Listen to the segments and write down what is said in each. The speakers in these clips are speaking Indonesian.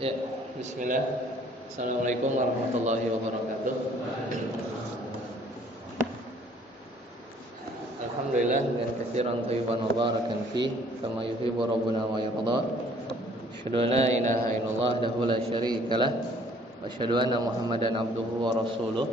Ya, bismillah. Assalamualaikum warahmatullahi wabarakatuh. Alhamdulillah dan katsiran thayyiban mubarakan fi kama yuhibbu rabbuna wa yarda. Asyhadu an la ilaha illallah wahdahu la syarika lah wa asyhadu anna Muhammadan abduhu wa rasuluh.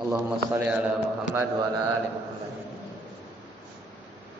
Allahumma shalli ala Muhammad wa ala ali Muhammad.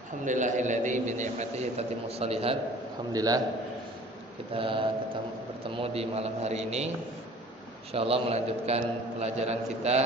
Alhamdulillahilladzi bi ni'matihi tatimmus shalihat. Alhamdulillah kita bertemu di malam hari ini. Insyaallah melanjutkan pelajaran kita.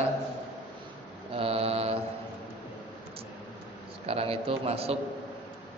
Sekarang itu masuk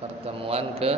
pertemuan ke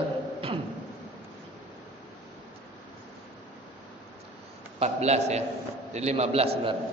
14 ya. Jadi 15 sebenarnya.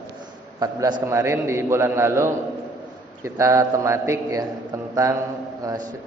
14 kemarin di bulan lalu kita tematik ya tentang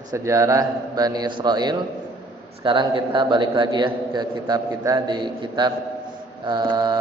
sejarah Bani Israel. Sekarang kita balik lagi ya ke kitab kita di kitab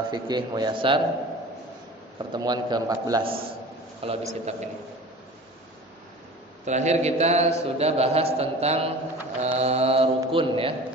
Fikih Muyassar pertemuan ke-14 kalau di kitab ini. Terakhir kita sudah bahas tentang rukun ya,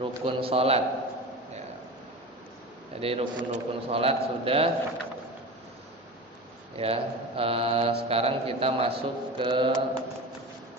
rukun sholat. Ya. Jadi rukun-rukun sholat sudah. Ya, sekarang kita masuk ke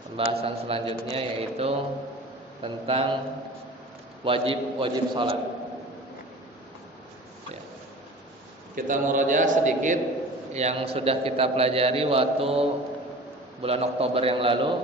pembahasan selanjutnya yaitu tentang wajib sholat. Ya. Kita murojaah sedikit yang sudah kita pelajari waktu bulan Oktober yang lalu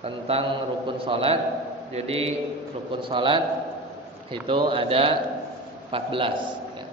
tentang rukun sholat. Jadi rukun sholat itu ada 14 ya.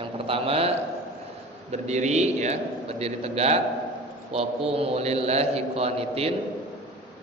Yang pertama berdiri ya, berdiri tegak, wa qumu lillahi qanitin,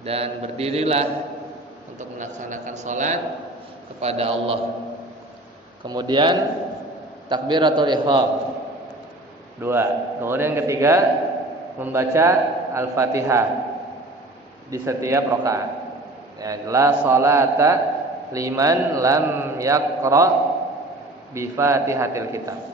dan berdirilah untuk melaksanakan sholat kepada Allah. Kemudian takbiratul ihram 2. Kemudian ketiga membaca Al-Fatihah di setiap rakaat. Ya, la sholata liman lam yaqra bi Fatihatil Kitab.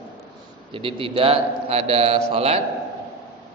Jadi tidak ada sholat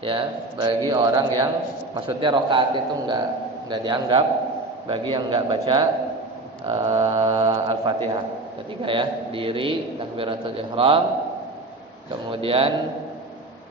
ya bagi orang yang maksudnya rakaat itu enggak dianggap bagi yang enggak baca Al-Fatihah. Ketiga ya, diri, takbiratul ihram, kemudian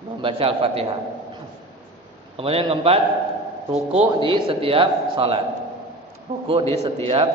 membaca Al-Fatihah. Kemudian yang keempat, ruku di setiap salat. Ruku di setiap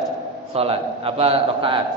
salat. Apa rakaat?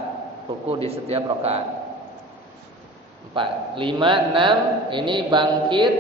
Ruku di setiap rakaat. 4, 5, 6 ini bangkit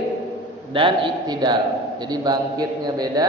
dan iktidal. Jadi bangkitnya beda.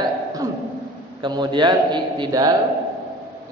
Kemudian iktidal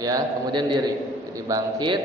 ya, kemudian diri. Jadi bangkit,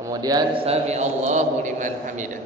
kemudian sami Allahu liman hamidah.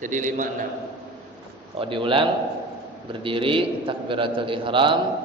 Jadi 5, 6. Kalau diulang, berdiri, takbiratul ihram,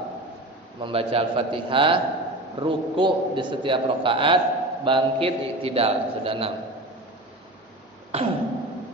membaca Al-Fatihah, ruku di setiap rakaat, bangkit iktidal, sudah 6.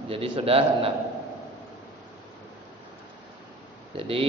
Jadi sudah 6. Jadi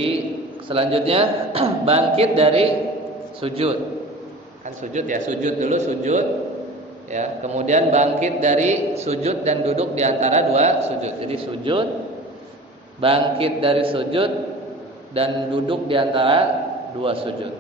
selanjutnya bangkit dari sujud. Kan sujud ya, sujud dulu sujud ya, kemudian bangkit dari sujud dan duduk di antara dua sujud. Jadi sujud, bangkit dari sujud dan duduk di antara dua sujud.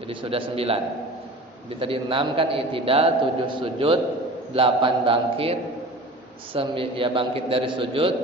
Jadi sudah 9. Jadi tadi 6 kan i'tidal, 7 sujud, 8 bangkit, ya bangkit dari sujud,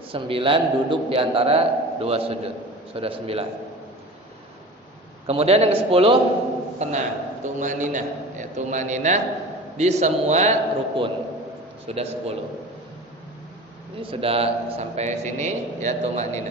9 duduk di antara dua sujud. Sudah 9. Kemudian yang ke-10 tenang, tumaninah. Ya, tumaninah di semua rukun. Sudah 10. Ini sudah sampai sini ya tumaninah.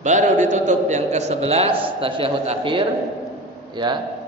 Baru ditutup yang ke-11 tasyahud akhir ya.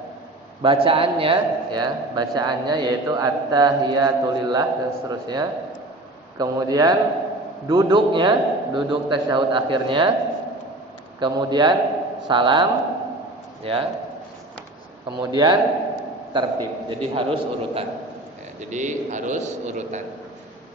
Bacaannya yaitu at-tahiyatulillah dan seterusnya. Kemudian duduk tasyahud akhirnya. Kemudian salam ya. Kemudian tertib. Jadi harus urutan. Ya, jadi harus urutan.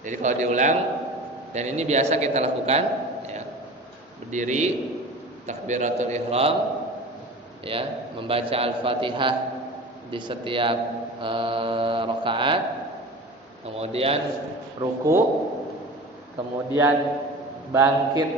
Jadi kalau diulang, dan ini biasa kita lakukan ya. Berdiri, takbiratul ihram ya, membaca Al-Fatihah di setiap rakaat, kemudian ruku, kemudian bangkit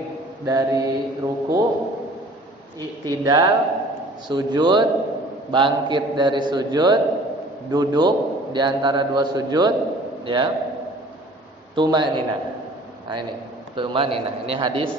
dari ruku, iktidal, sujud, bangkit dari sujud, duduk di antara dua sujud ya. tumanina. Nah ini tumanina. Ini hadis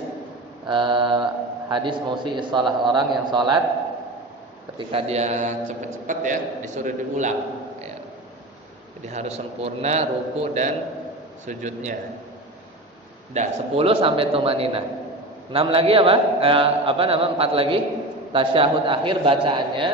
musi salah, orang yang sholat ketika dia cepat-cepat ya disuruh diulang ya. Jadi harus sempurna ruku dan sujudnya. Dah 10 sampai tumanina. 6 lagi apa? 4 lagi tasyahud akhir bacaannya,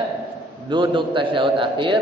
duduk tasyahud akhir,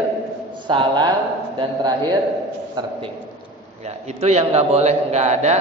salam, dan terakhir tertib. Ya, itu yang nggak ada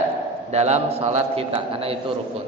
dalam salat kita karena itu rukun.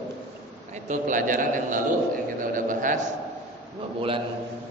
Nah, itu pelajaran yang lalu yang kita udah bahas 2 bulan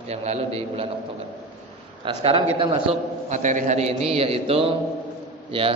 yang lalu di bulan Oktober. Nah, sekarang kita masuk materi hari ini yaitu ya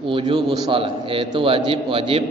wujubus shalah, yaitu wajib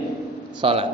salat.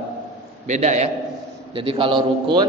Beda ya. Jadi kalau rukun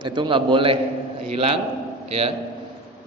itu nggak boleh hilang ya.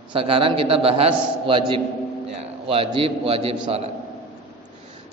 Sekarang kita bahas wajib ya, wajib salat.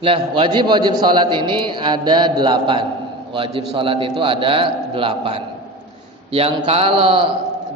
Nah, wajib salat ini ada 8. Wajib salat itu ada 8. Yang kalau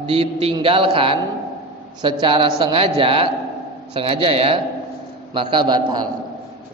ditinggalkan secara sengaja ya, maka batal.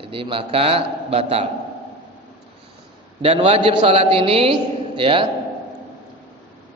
Jadi maka batal. Dan wajib salat ini ya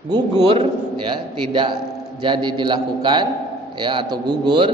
gugur ya, tidak jadi dilakukan ya, atau gugur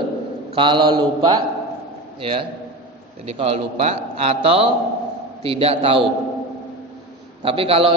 kalau lupa ya. Jadi kalau lupa atau tidak tahu. Tapi kalau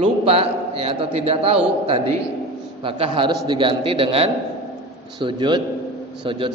lupa ya atau tidak tahu tadi, maka harus diganti dengan sujud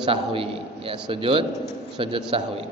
sahwi ya, sujud sahwi.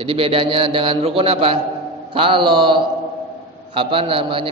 Jadi bedanya dengan rukun apa? Kalau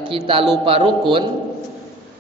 kita lupa rukun,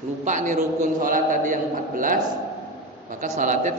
lupa nih rukun sholat tadi yang 14, maka sholatnya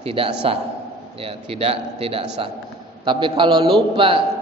tidak sah ya, tidak sah. Tapi kalau lupa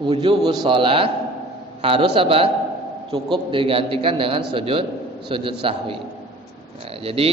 wujubus sholat, harus apa? Cukup digantikan dengan sujud sahwi. Nah, jadi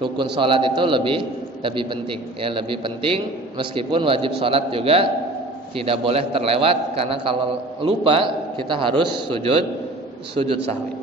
rukun sholat itu lebih penting ya, lebih penting, meskipun wajib sholat juga tidak boleh terlewat, karena kalau lupa kita harus sujud sahwi.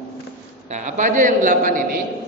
Nah, apa aja yang 8 ini?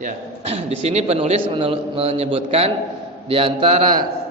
Ya, di sini penulis menyebutkan di antara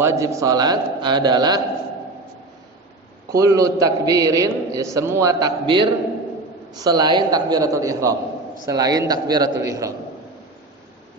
wajib salat adalah kullu takbirin, ya, semua takbir selain takbiratul ihram. Selain takbiratul ihram.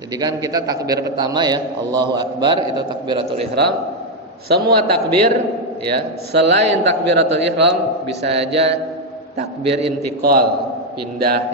Jadi kan kita takbir pertama ya, Allahu Akbar, itu takbiratul ihram. Semua takbir ya selain takbiratul ihram, bisa aja takbir intiqal, pindah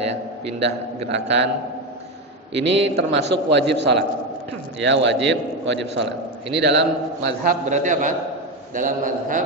gerakan. Ini termasuk wajib salat. Ya, wajib salat. Ini dalam mazhab berarti apa? Dalam mazhab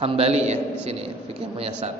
Hambali ya, di sini fikih muyassar.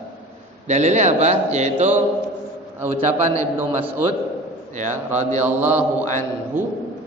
Dalilnya apa? Yaitu ucapan Ibnu Mas'ud ya radhiyallahu anhu,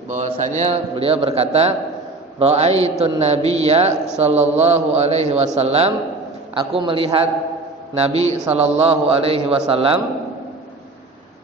bahwasanya beliau berkata, ra'aitun nabiyya sallallahu alaihi wasallam, aku melihat Nabi sallallahu alaihi wasallam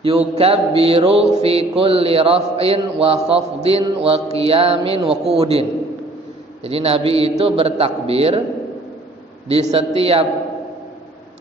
yukabbiru fi kulli raf'in wa khafdin wa qiyamin wa qu'udin. Jadi Nabi itu bertakbir di setiap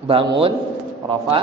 bangun, rafa,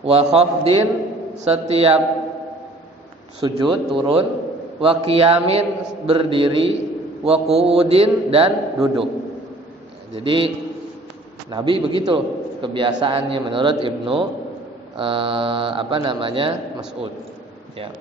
wa khafdin setiap sujud turun, wa qiyamin berdiri, wa qu'udin dan duduk. Jadi Nabi begitu kebiasaannya menurut Ibnu Mas'ud ya.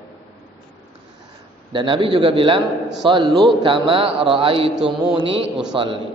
Dan Nabi juga bilang, "Shallu kama ra'aitumuni usalli."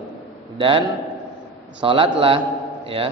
Dan salatlah ya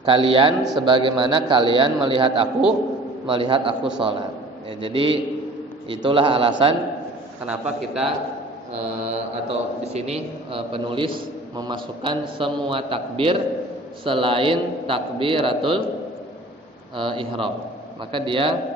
kalian sebagaimana kalian melihat aku salat. Ya, jadi itulah alasan kenapa kita atau di sini penulis memasukkan semua takbir selain takbiratul ihram, maka dia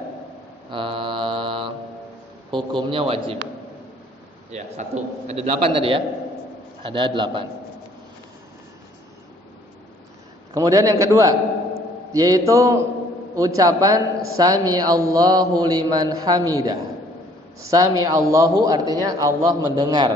hukumnya wajib. Ya, 1. Ada 8 tadi ya. Ada 8. Kemudian yang kedua yaitu ucapan sami Allahu liman hamidah. Sami Allahu artinya Allah mendengar,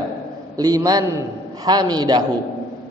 liman hamidahu,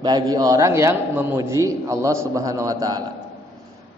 bagi orang yang memuji Allah Subhanahu wa taala.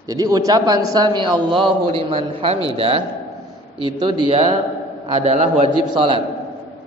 Jadi ucapan sami Allahu liman hamidah itu dia adalah wajib salat.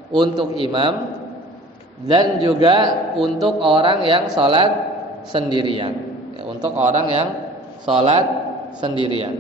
untuk imam dan juga untuk orang yang sholat sendirian. Ya, untuk orang yang sholat sendirian.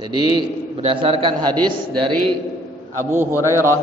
Jadi berdasarkan hadis dari Abu Hurairah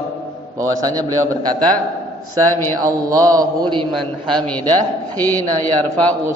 bahwasanya beliau berkata, Sami Allahu liman hamidah hina yarfa'u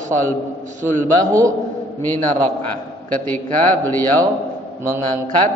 sulbahu minar rak'ah. Ketika beliau mengangkat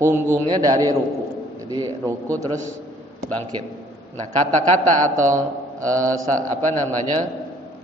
punggungnya dari ruku. Jadi ruku terus bangkit. Nah, kata-kata atau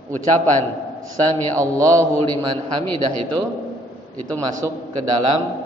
ucapan Sami Allahu liman hamidah itu masuk ke dalam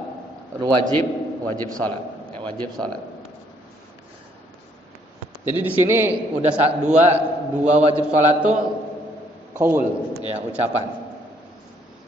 wajib salat. Ya, wajib salat. Jadi di sini udah dua wajib salat tuh qaul, ya, ucapan.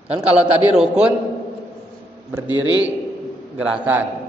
Dan kalau tadi rukun berdiri gerakan.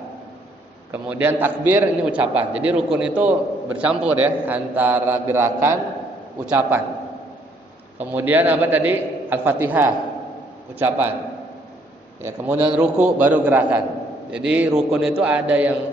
Kemudian takbir ini ucapan. Jadi rukun itu bercampur ya antara gerakan ucapan. Kemudian apa tadi? Al-Fatihah ucapan. Ya, kemudian ruku baru gerakan. Jadi rukun itu ada yang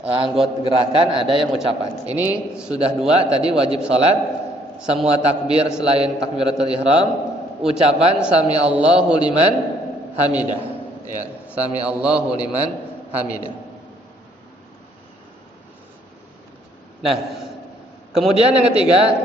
anggota gerakan, ada yang ucapan. Ini sudah dua tadi wajib salat. Semua takbir selain takbiratul ihram, ucapan sami Allahu liman hamidah. Ya, sami Allahu liman hamidah. Nah, kemudian yang ketiga,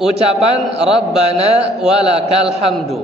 ucapan Rabbana walakal hamdu.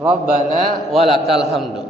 Rabbana walakal hamdu.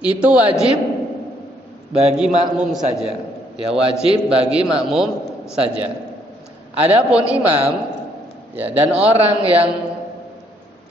Itu wajib bagi makmum saja. Ya, wajib bagi makmum saja. Adapun imam, ya, dan orang yang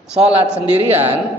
sholat sendirian,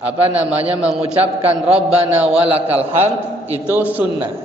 mengucapkan Rabbana walakal hamd itu sunnah.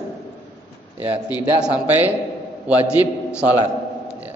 Ya, tidak sampai wajib sholat. Ya.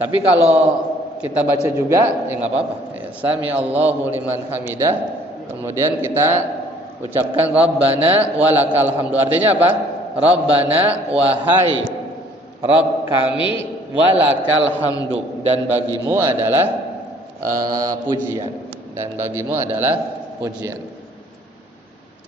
Tapi kalau kita baca juga, ya nggak apa-apa. Ya, Sami Allahu liman hamidah. Kemudian kita ucapkan Rabbana walakal hamdu. Artinya apa? Rabbana, wahai Rabb kami, walakal hamdu, dan bagimu adalah pujian. Dan bagimu adalah pujian.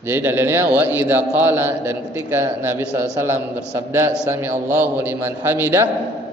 Jadi dalilnya wa idza qala, dan ketika Nabi SAW bersabda Sami Allahu liman hamidah,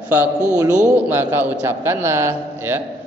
faqulu, maka ucapkanlah, ya,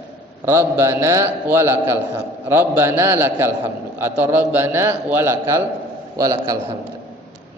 Rabbana walakal hamd, Rabbana lakal hamdu, atau Rabbana walakal hamd,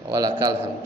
walakal hamd.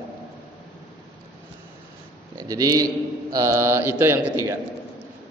Ya, jadi itu yang ketiga.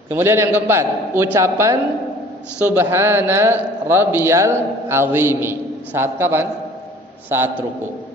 Kemudian yang keempat, ucapan Subhana rabbiyal azimi. Saat kapan? Saat ruku.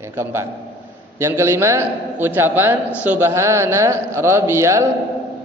Yang keempat. Yang kelima, ucapan Subhana rabbiyal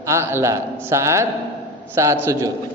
a'la saat sujud.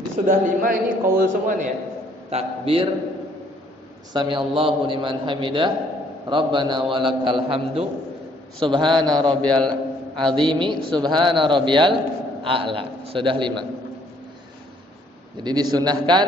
Jadi sudah 5 ini qaul semua nih ya. Takbir, Sami Allahu liman hamidah, Rabbana walakal hamdu, Subhana rabbiyal azimi, Subhana rabbiyal a'la. Sudah 5. Jadi disunahkan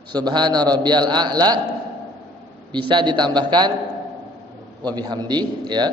Subhana rabbiyal a'la bisa ditambahkan wa bihamdi, ya,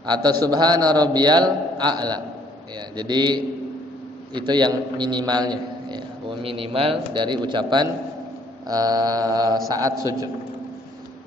atau Subhana rabbiyal a'la. Ya, jadi itu yang minimalnya, ya, minimal dari ucapan saat sujud.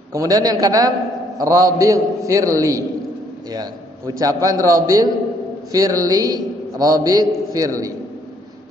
Kemudian yang keenam, Rabbil firli. Ya, ucapan Rabbil firli.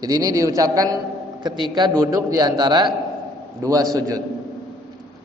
Jadi ini diucapkan ketika duduk di antara dua sujud.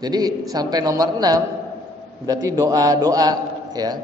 Jadi sampai nomor 6 berarti doa-doa, ya,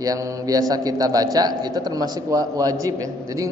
yang biasa kita baca itu termasuk wajib, ya. Jadi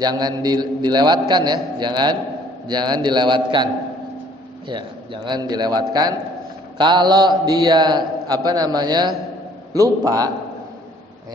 jangan dilewatkan, ya. Jangan dilewatkan. Ya, jangan dilewatkan. Kalau dia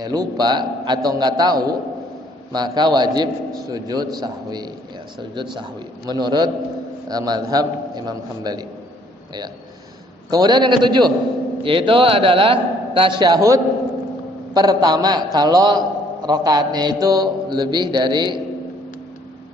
lupa atau nggak tahu, maka wajib sujud sahwi, ya, sujud sahwi menurut mazhab Imam Hambali, ya. Kemudian yang ketujuh yaitu adalah tasyahud pertama kalau rakaatnya itu lebih dari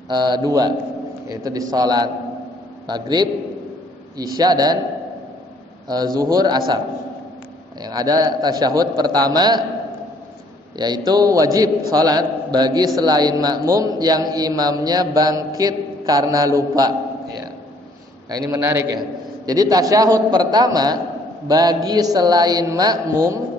2, yaitu di salat maghrib, isya, dan zuhur, asar. Yang ada tasyahud pertama, yaitu wajib salat bagi selain makmum yang imamnya bangkit karena lupa, ya. Nah, ini menarik ya. Jadi tasyahud pertama bagi selain makmum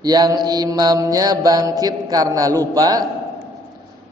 yang imamnya bangkit karena lupa,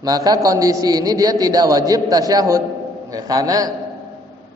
maka kondisi ini dia tidak wajib tasyahud, ya, karena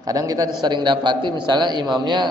kadang kita sering dapati misalnya imamnya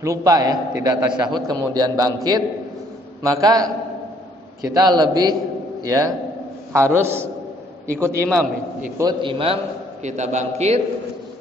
lupa ya, tidak tasyahud kemudian bangkit, maka kita lebih ya harus ikut imam, kita bangkit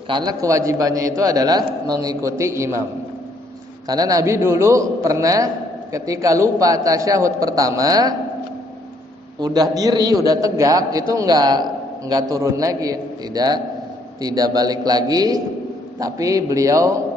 karena kewajibannya itu adalah mengikuti imam. Karena Nabi dulu pernah ketika lupa tasyahud pertama, udah diri, udah tegak, itu enggak turun lagi, tidak balik lagi, tapi beliau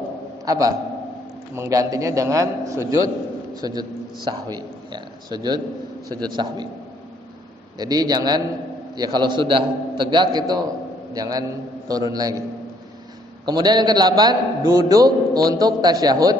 menggantinya dengan sujud sahwi, ya, sujud sahwi. Jadi jangan, ya kalau sudah tegak itu jangan turun lagi. Kemudian yang ke-8, duduk untuk tasyahud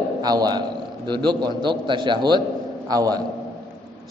awal.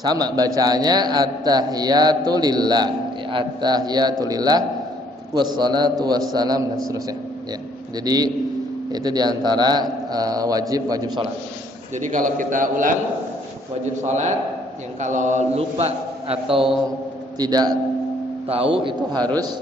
Sama bacaannya at-tahiyatu lillah, ya, at-tahiyatu lillah wassalatu wassalam dan seterusnya, ya. Jadi itu diantara wajib sholat. Jadi kalau kita ulang wajib sholat, yang kalau lupa atau tidak tahu itu harus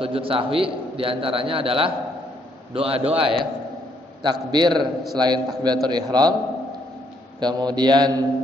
sujud sahwi, diantaranya adalah doa-doa ya, takbir selain takbiratul ihram, kemudian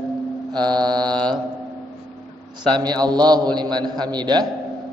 sami Allahu liman hamidah,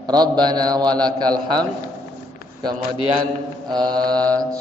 Rabbana walakal hamd, kemudian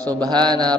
subhana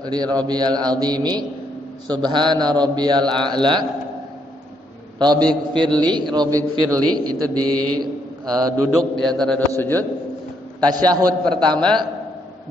rabbiyal azimi, subhana rabbiyal a'la, Rabbighfirli itu di duduk di antara dua sujud. Tasyahud pertama,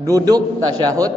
duduk tasyahud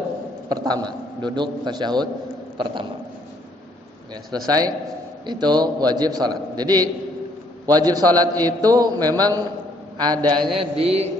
pertama. Ya, selesai, itu wajib sholat. Jadi wajib sholat itu memang adanya di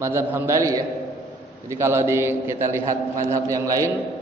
mazhab Hambali ya. Jadi kalau kita lihat mazhab yang lain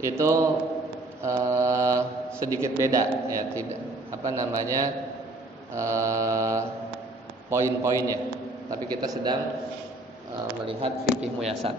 itu sedikit beda ya, tidak poin-poinnya. Tapi kita sedang melihat fikih muyasar.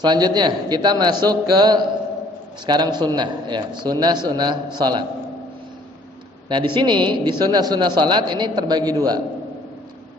Selanjutnya kita masuk ke sekarang sunnah ya, sunnah salat. Nah, di sini di sunnah salat ini terbagi dua.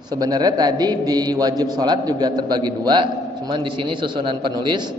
Sebenarnya tadi di wajib salat juga terbagi dua, cuman di sini susunan penulis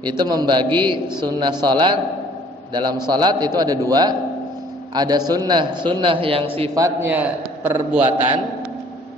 itu membagi sunnah salat. Dalam salat itu ada dua. Ada sunnah yang sifatnya perbuatan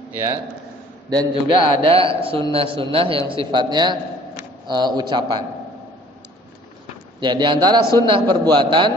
ya, dan juga ada sunnah yang sifatnya ucapan. Ya, di antara sunnah perbuatan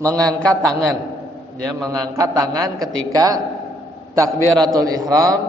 mengangkat tangan. Dia mengangkat tangan ketika takbiratul ihram,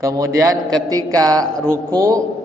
kemudian ketika ruku,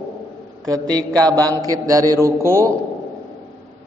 ketika bangkit dari ruku,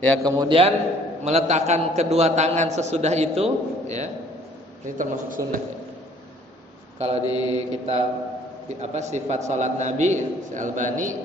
ya, kemudian meletakkan kedua tangan sesudah itu, ya, ini termasuk sunnah. Ya. Kalau di kitab sifat salat Nabi Al-Albani,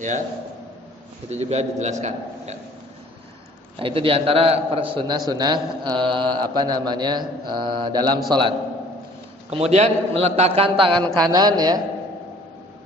ya, itu juga dijelaskan. Ya. Nah, itu diantara sunnah dalam salat. Kemudian meletakkan tangan kanan ya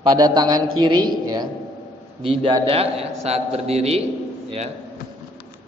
pada tangan kiri ya di dada ya saat berdiri ya.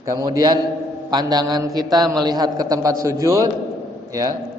Kemudian pandangan kita melihat ke tempat sujud ya.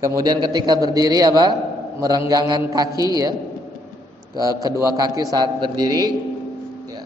Kemudian ketika berdiri merenggangkan kaki ya. Kedua kaki saat berdiri ya.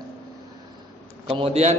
Kemudian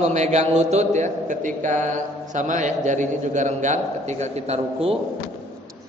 memegang lutut ya ketika sama ya, jarinya juga renggang ketika kita ruku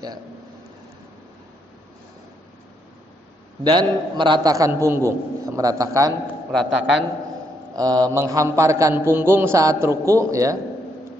ya. Dan meratakan punggung, menghamparkan punggung saat ruku ya,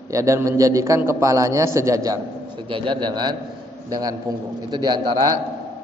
dan menjadikan kepalanya sejajar dengan punggung. Itu diantara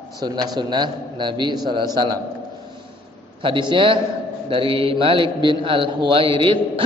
sunnah Nabi sallallahu alaihi wasallam. Hadisnya dari Malik bin Al-Huwairith,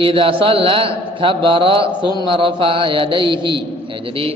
idza shalla kabbara tsumma rafa'a yadayhi. Ya, jadi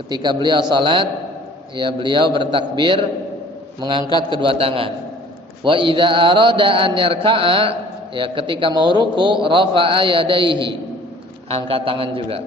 ketika beliau salat ya beliau bertakbir mengangkat kedua tangan. Wa idza arada an yarka'a, ya ketika mau ruku rafa'a yadayhi. angkat tangan juga.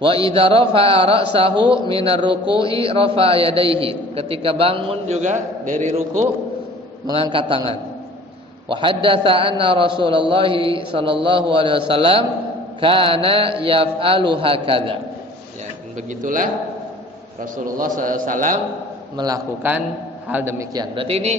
Wa idza rafa'a ra'sahu minar ruku'i rafa'a yadayhi. Ketika bangun juga dari ruku mengangkat tangan. Wa haddatsa anna Rasulullah sallallahu alaihi wasallam kana yaf'alu hakadha. Ya, begitulah Rasulullah sallallahu alaihi wasallam melakukan hal demikian. Berarti ini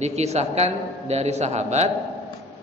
dikisahkan dari sahabat,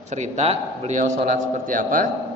cerita beliau sholat seperti apa.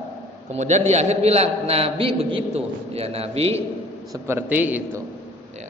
Kemudian di akhir bilang Nabi begitu, ya Nabi seperti itu. Ya.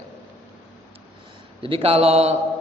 Jadi kalau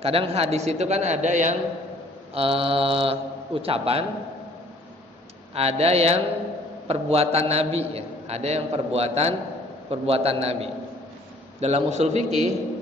kadang hadis itu kan ada yang ucapan, ada yang perbuatan Nabi, ya. Ada yang perbuatan Nabi. Dalam usul fikih,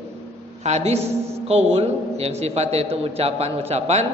hadis qaul yang sifatnya itu ucapan-ucapan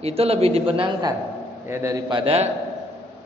itu lebih dibenangkan ya daripada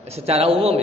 secara umum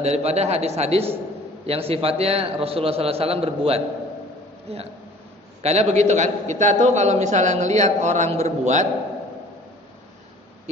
daripada hadis-hadis yang sifatnya Rasulullah SAW berbuat. Ya. Karena begitu kan, kita tuh kalau misalnya ngelihat orang berbuat,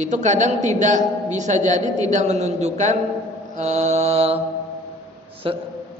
itu kadang tidak bisa jadi tidak menunjukkan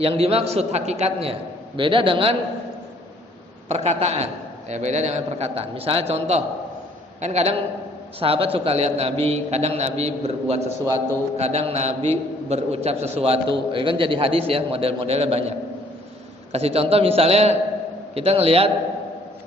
yang dimaksud hakikatnya. Beda dengan perkataan. Ya, beda dengan perkataan. Misalnya contoh, kan kadang sahabat suka lihat Nabi, kadang Nabi berbuat sesuatu, kadang Nabi berucap sesuatu. Itu kan jadi hadis ya, model-modelnya banyak. Kasih contoh misalnya kita ngelihat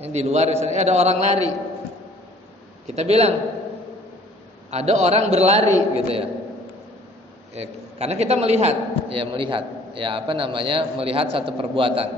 ini di luar misalnya ada orang lari. Kita bilang ada orang berlari gitu ya. Ya karena kita melihat melihat satu perbuatan.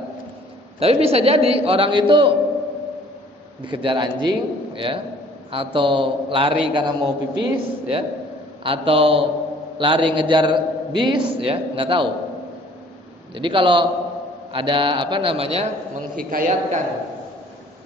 Tapi bisa jadi orang itu dikejar anjing ya, atau lari karena mau pipis ya, atau lari ngejar bis ya, nggak tahu. Jadi kalau ada menghikayatkan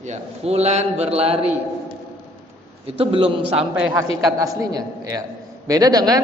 ya fulan berlari, itu belum sampai hakikat aslinya ya. Beda dengan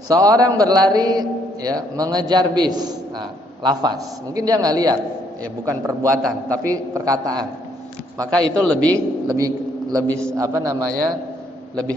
seorang berlari ya mengejar bis. Nah, lafaz mungkin dia nggak lihat ya, bukan perbuatan tapi perkataan. Maka itu lebih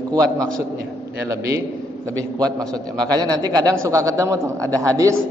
kuat maksudnya. Ya lebih kuat maksudnya. Makanya nanti kadang suka ketemu tuh ada hadis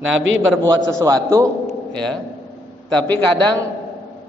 Nabi berbuat sesuatu ya. Tapi kadang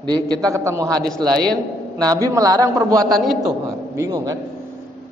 kita ketemu hadis lain Nabi melarang perbuatan itu. Nah, bingung kan?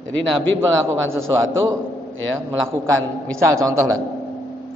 Jadi Nabi melakukan sesuatu ya, melakukan misal contoh lah.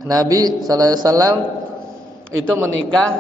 Nabi sallallahu alaihi wasallam itu menikah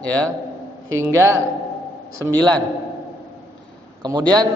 ya hingga 9. Kemudian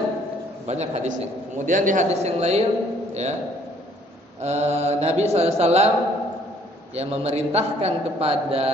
banyak hadisnya. Kemudian di hadis yang lain ya Nabi SAW ya memerintahkan kepada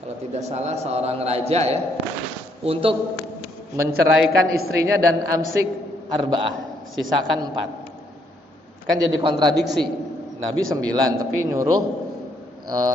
kalau tidak salah seorang raja ya untuk menceraikan istrinya dan amsik arba'ah, sisakan 4. Kan jadi kontradiksi. Nabi 9 tapi nyuruh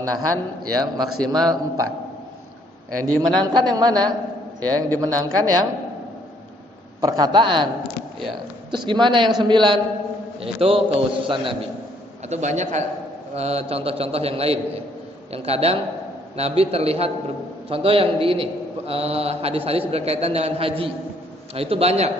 nahan ya maksimal 4. Yang dimenangkan yang mana? Ya, yang dimenangkan yang perkataan ya. Terus gimana yang 9? Yaitu kekhususan Nabi. Atau banyak contoh-contoh yang lain ya. Yang kadang Nabi terlihat contoh yang di ini hadis-hadis berkaitan dengan haji. Nah, itu banyak.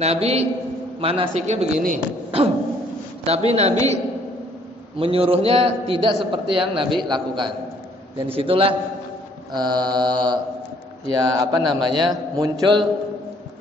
Nabi manasiknya begini. Tapi Nabi menyuruhnya tidak seperti yang Nabi lakukan. Dan disitulah muncul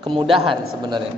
kemudahan sebenarnya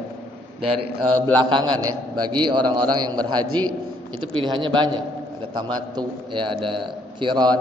dari belakangan ya bagi orang-orang yang berhaji itu pilihannya banyak, ada tamattu ya, ada qiran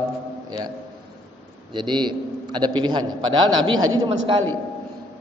ya, jadi ada pilihannya. Padahal Nabi haji cuma sekali,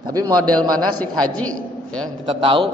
tapi model manasik haji ya kita tahu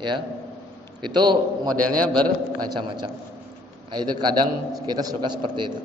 ya itu modelnya bermacam-macam. Nah, itu kadang kita suka seperti itu.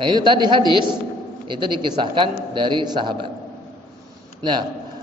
Nah, itu tadi hadis itu dikisahkan dari sahabat. Nah,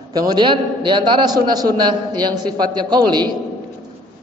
kemudian di antara sunnah-sunnah yang sifatnya qauli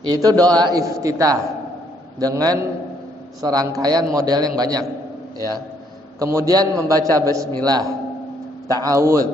itu doa iftitah dengan serangkaian model yang banyak ya. Kemudian membaca bismillah, ta'awud,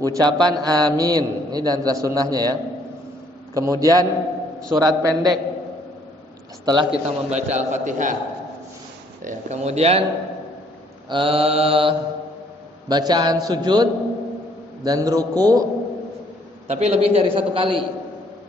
ucapan amin, ini di antara sunnahnya ya. Kemudian surat pendek setelah kita membaca Al-Fatihah ya. Kemudian bacaan sujud dan ruku tapi lebih dari 1 kali.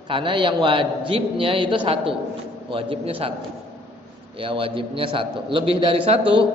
Karena yang wajibnya itu 1. Wajibnya 1. Ya, wajibnya satu. Lebih dari satu,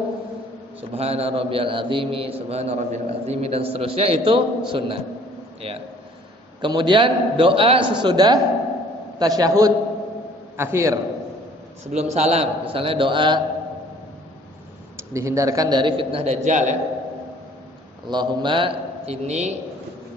subhana rabbiyal azimi, subhana rabbiyal azimi dan seterusnya itu sunnah. Ya. Kemudian doa sesudah tasyahud akhir sebelum salam, misalnya doa dihindarkan dari fitnah dajjal ya. Allahumma inni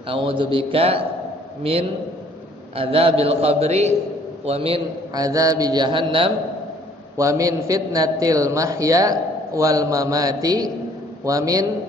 a'udzubika min adzabil qabri wa min adzabi jahannam wa min fitnatil mahya wal mamati wa min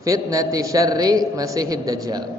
fitnati syarri masihid dajjal.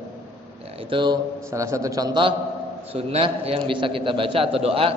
Ya, itu salah satu contoh sunnah yang bisa kita baca atau doa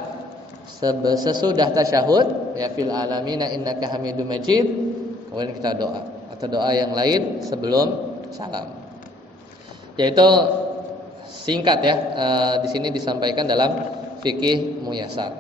sesudah tasyahud ya, fil alamina innaka hamidum majid. Kemudian kita doa atau doa yang lain sebelum salam. Yaitu singkat ya, di sini disampaikan dalam fikih muyasar.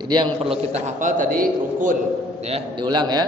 Jadi yang perlu kita hafal tadi rukun ya, diulang ya.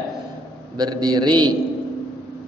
Berdiri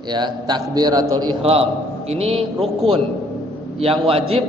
ya, takbiratul ihram. Ini rukun yang wajib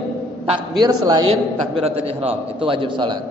takbir selain takbiratul ihram, itu wajib salat.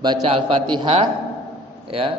Baca Al-Fatihah ya.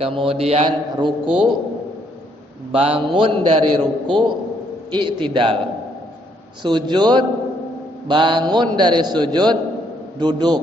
Kemudian ruku, bangun dari ruku, i'tidal. Sujud, bangun dari sujud, duduk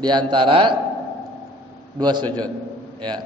di antara dua sujud ya.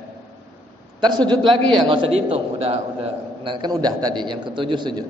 Tersujud lagi ya, nggak usah dihitung, udah nah kan udah tadi yang ketujuh sujud.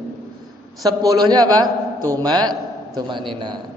10-nya apa? Tuma nina.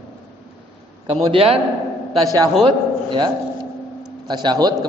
Kemudian tasyahud ya. Tasyahud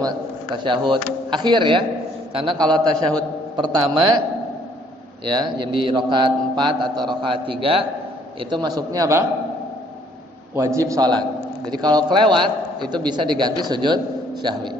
akhir ya. Karena kalau tasyahud pertama ya, yang di rakaat 4 atau rakaat 3 itu masuknya apa? Wajib salat. Jadi kalau kelewat itu bisa diganti sujud syahwi.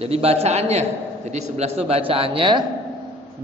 Jadi bacaannya, jadi 11 itu bacaannya,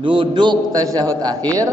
duduk tasyahud akhir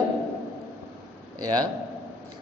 ya.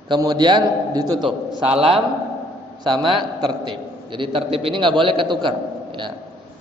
Kemudian ditutup salam sama tertib. Jadi tertib ini nggak boleh ketukar ya.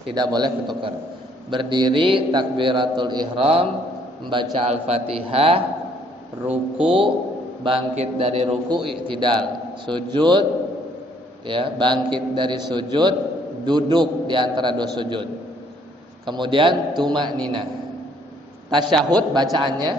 Tidak boleh ketukar. Berdiri takbiratul ihram, membaca Al-Fatihah, ruku, bangkit dari ruku, i'tidal, sujud ya, bangkit dari sujud, duduk di antara dua sujud. Kemudian tuma nina. Tasyahud bacaannya,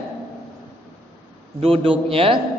duduknya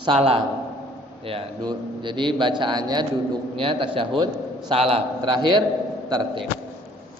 salam. Ya, jadi bacaannya, duduknya tasyahud, salam. Terakhir tertib.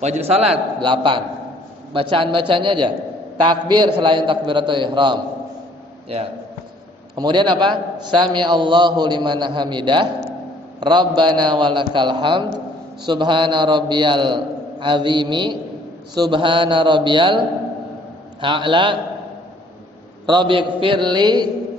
Wajib salat 8. Bacaan-bacanya aja. Takbir selain takbiratul ihram. Ya. Kemudian apa? Sami Allahu liman hamidah. Rabbana walakal hamd. Subhana rabbiyal azimi. Subhana rabbiyal a'la. Rabbighfirli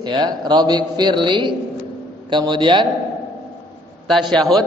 ya, Rabbighfirli. Kemudian tasyahud,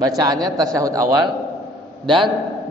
bacaannya tasyahud awal dan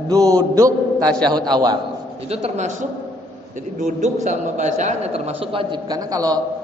duduk tasyahud awal. Itu termasuk, jadi duduk sama bacaannya termasuk wajib. Karena kalau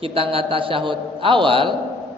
kita nggak tasyahud awal,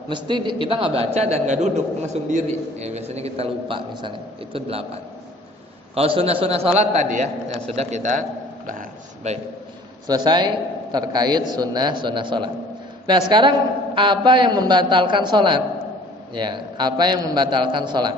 mesti kita nggak baca dan nggak duduk, langsung diri. Ya, biasanya kita lupa misalnya. Itu 8. Kalau sunnah-sunnah salat tadi ya, yang sudah kita bahas. Baik, selesai terkait sunnah-sunnah salat. Nah sekarang apa yang membatalkan sholat? Ya, apa yang membatalkan sholat?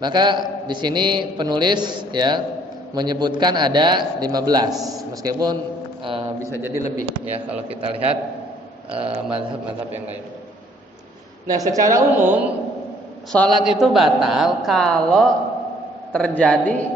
Maka di sini penulis ya menyebutkan ada 15, meskipun bisa jadi lebih ya kalau kita lihat mazhab-mazhab yang lain. Nah secara umum sholat itu batal kalau terjadi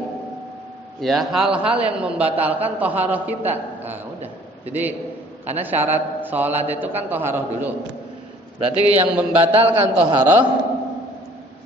ya hal-hal yang membatalkan toharoh kita. Nah udah, jadi karena syarat sholat itu kan toharoh dulu. Berarti yang membatalkan toharoh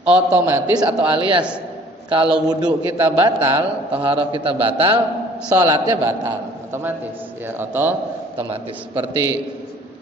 otomatis atau alias kalau wudhu kita batal, toharoh kita batal, sholatnya batal otomatis ya, otomatis. Seperti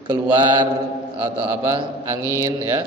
keluar atau apa angin ya,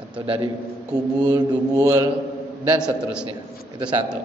atau dari kubul, dubul dan seterusnya. Itu satu.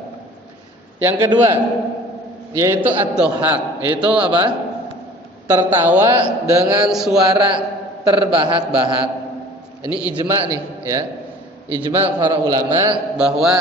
Yang kedua yaitu ad-dhahak, yaitu apa? Tertawa dengan suara terbahak-bahak. Ini ijma nih ya. Ijma para ulama bahwa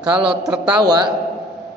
kalau tertawa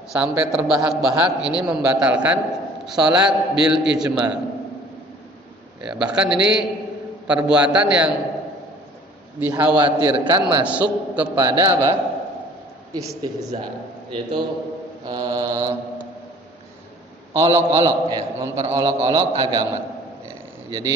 sampai terbahak-bahak ini membatalkan salat bil ijma. Ya, bahkan ini perbuatan yang dikhawatirkan masuk kepada apa? istihza, yaitu olok-olok ya, memperolok-olok agama. Ya, jadi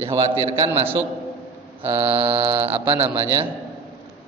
dikhawatirkan masuk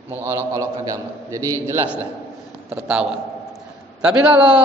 mengolok-olok agama. Jadi jelaslah tertawa. Tapi kalau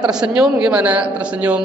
tersenyum gimana? Tersenyum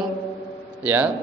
ya.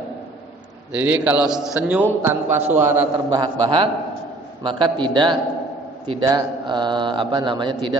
Jadi kalau senyum tanpa suara terbahak-bahak maka tidak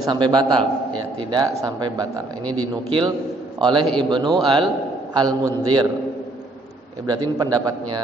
sampai batal ya, tidak sampai batal. Ini dinukil oleh Ibnu Al-Munzir. Berarti ini pendapatnya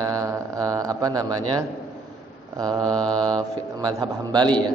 mazhab Hambali ya.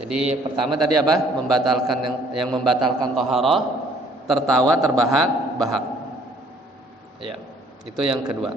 Jadi pertama tadi apa? Membatalkan yang membatalkan taharah, tertawa terbahak-bahak. Ya, itu yang kedua.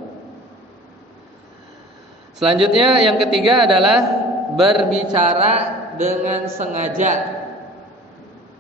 Selanjutnya yang ketiga adalah berbicara dengan sengaja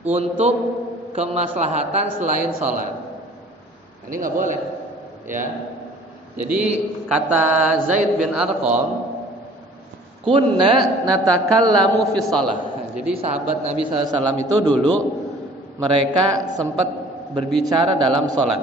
untuk kemaslahatan selain sholat. Ini nggak boleh, ya. Jadi kata Zaid bin Arqam, kunna natakallamu fi shalah. Jadi sahabat Nabi SAW itu dulu mereka sempat berbicara dalam sholat.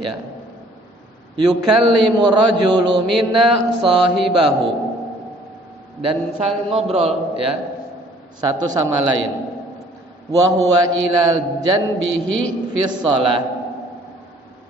Ya. Yukallimu rajulu minna sahibahu, dan saling ngobrol ya satu sama lain. Wa huwa ilal janbihi fi shalah.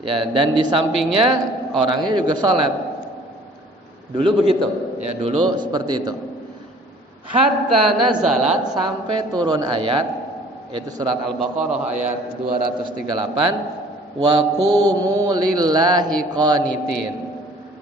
Ya, dan di sampingnya orangnya juga sholat. Dulu begitu, ya dulu seperti itu. Hatta nazalat, sampai turun ayat, yaitu surat Al-Baqarah ayat 238. Wa qumu lillahi qanitin,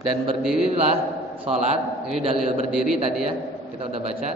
dan berdirilah salat. Ini dalil berdiri tadi ya, kita udah baca.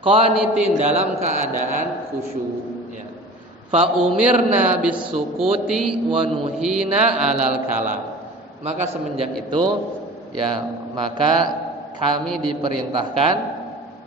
Qanitin, dalam keadaan khusyuk ya. Fa umirna bisukuti wa nuhina 'alal kalam. Maka semenjak itu ya, maka kami diperintahkan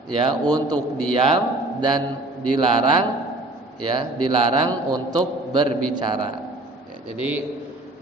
ya untuk diam dan dilarang untuk berbicara. Jadi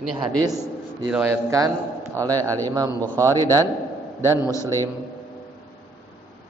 ini hadis diriwayatkan oleh Al-Imam Bukhari dan Muslim.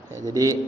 Ya, jadi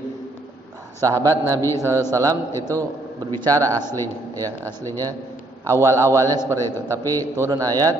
sahabat Nabi SAW itu berbicara aslinya, ya aslinya awal-awalnya seperti itu. Tapi turun ayat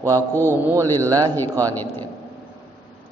wa qumu lillahi qanitin.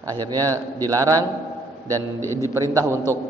Akhirnya dilarang dan diperintah untuk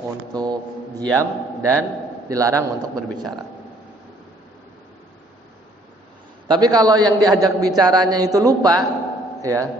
untuk diam dan dilarang untuk berbicara. Tapi kalau yang diajak bicaranya itu lupa, ya.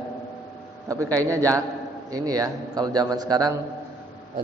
Tapi kayaknya ini ya, kalau zaman sekarang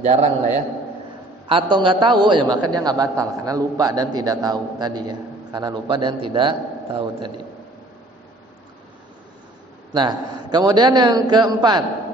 jarang lah ya. Atau nggak tahu ya, maka dia nggak batal karena lupa dan tidak tahu tadi ya. Karena lupa dan tidak tahu tadi. Nah, kemudian yang keempat,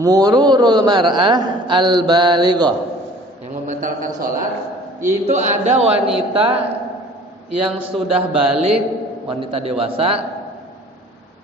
mururul mar'ah al-balighah, yang membatalkan sholat itu ada wanita yang sudah balik, wanita dewasa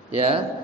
ya,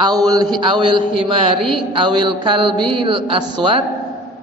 awil himari awil kalbil aswad,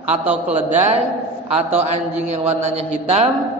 atau keledai atau anjing yang warnanya hitam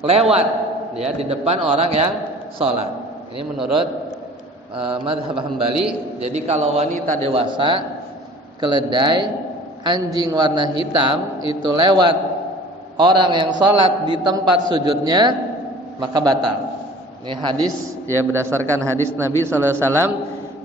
lewat ya di depan orang yang sholat. Ini menurut mazhab Hambali. Jadi kalau wanita dewasa, keledai, anjing warna hitam itu lewat orang yang sholat di tempat sujudnya, maka batal. Ini hadis ya, berdasarkan hadis Nabi sallallahu alaihi wasallam,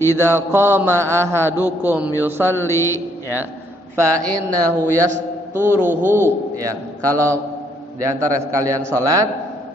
idza qama ahadukum yusalli ya fa innahu yasturuhu ya. Kalau di antara sekalian sholat,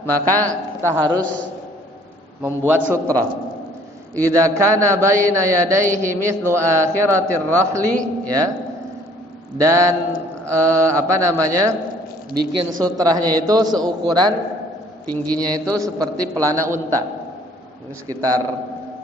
maka kita harus membuat sutra. Idza kana baina yadayhi mithlu akhiratir rahli ya. Dan bikin sutrahnya itu seukuran, tingginya itu seperti pelana unta. Ini sekitar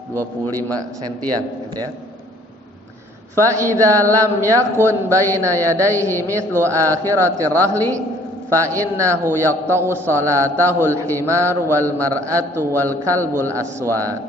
25 sentian gitu ya. Fa idza lam yakun baina yadayhi mithlu akhiratir rahli fa innahu yaqta'u salatahul himar wal mar'atu wal kalbul aswad.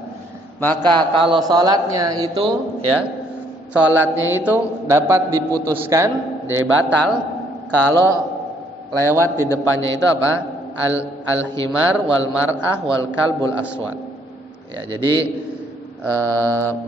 Maka kalau salatnya itu dapat diputuskan, dia batal kalau lewat di depannya itu apa? Al-himar wal mar'ah wal kalbul aswad. Ya, jadi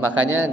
makanya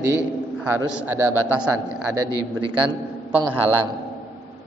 harus ada batasan, ada diberikan penghalang.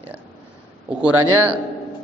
Ya. Ukurannya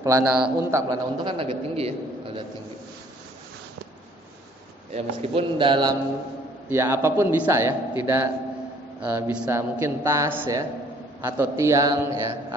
pelana unta kan agak tinggi ya, agak tinggi. Ya meskipun dalam ya apapun bisa ya, tidak bisa mungkin tas ya, atau tiang ya,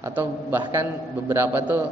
atau bahkan beberapa tuh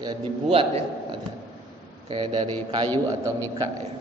ya dibuat ya, ada kayak dari kayu atau mika ya.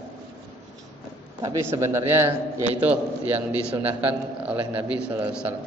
Tapi sebenarnya ya itu yang disunahkan oleh Nabi sallallahu alaihi wasallam.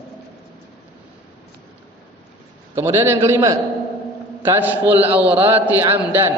Kemudian yang kelima, kashful aurati amdan,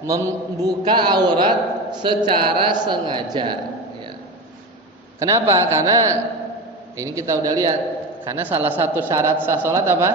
membuka aurat secara sengaja ya. Kenapa? Karena ini kita udah lihat, karena salah satu syarat sah salat apa?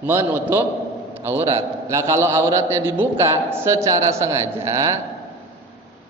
Menutup aurat. Nah, kalau auratnya dibuka secara sengaja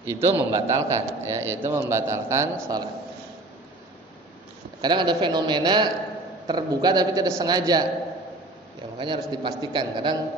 itu membatalkan ya, itu membatalkan salat. Kadang ada fenomena terbuka tapi tidak sengaja. Ya, makanya harus dipastikan. Kadang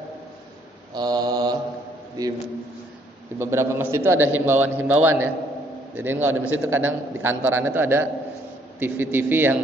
di beberapa masjid itu ada himbauan-himbauan ya. Jadi kalau di masjid itu kadang di kantorannya itu ada TV-TV yang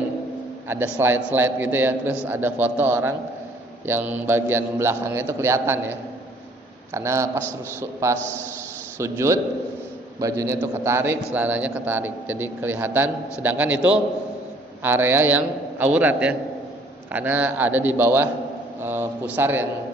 ada slide-slide gitu ya. Terus ada foto orang yang bagian belakangnya itu kelihatan ya. Karena pas sujud bajunya itu ketarik, celananya ketarik. Jadi kelihatan, sedangkan itu area yang aurat ya. Karena ada di bawah pusar yang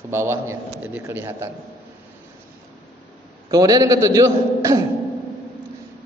ke bawahnya, jadi kelihatan. Kemudian yang ketujuh,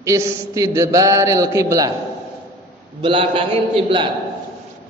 istidbaril kiblat, belakangin kiblat.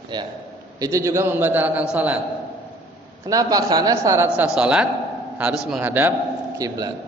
Ya, itu juga membatalkan salat. Kenapa? Karena syarat sah salat harus menghadap kiblat.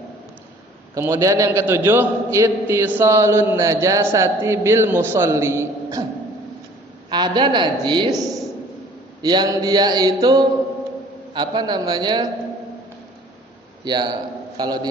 Kemudian yang ketujuh, ittisalun najasati bil musalli. Ada najis yang dia itu ya kalau di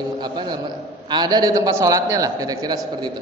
ada di tempat sholatnya lah, kira-kira seperti itu.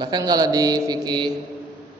Bahkan kalau di fikih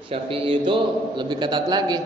Syafi'i itu lebih ketat lagi.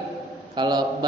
Kalau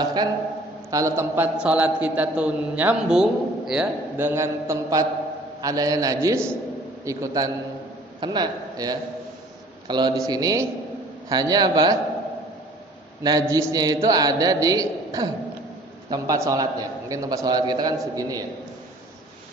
tempat sholat kita tuh nyambung ya dengan tempat adanya najis, ikutan kena ya. Kalau di sini hanya najisnya itu ada di tempat sholatnya. Mungkin tempat sholat kita kan segini ya.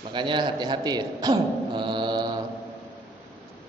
Makanya hati-hati ya.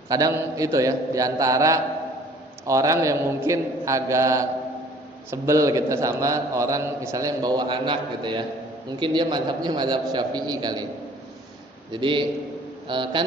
Kadang itu ya, diantara orang yang mungkin agak sebel gitu sama orang misalnya yang bawa anak gitu ya. Mungkin dia mazhabnya mazhab Syafi'i kali. Jadi kan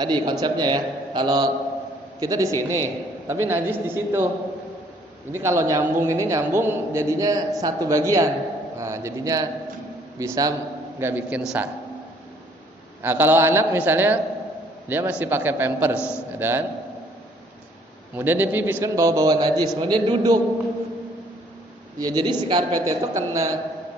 tadi konsepnya ya, kalau kita di sini tapi najis di situ. Ini kalau nyambung jadinya satu bagian. Nah, jadinya bisa nggak bikin sah. Nah, kalau anak misalnya dia masih pakai pampers, ada kan? Kemudian dia pipis kan bawa-bawa najis, kemudian duduk. Ya jadi si karpet itu kena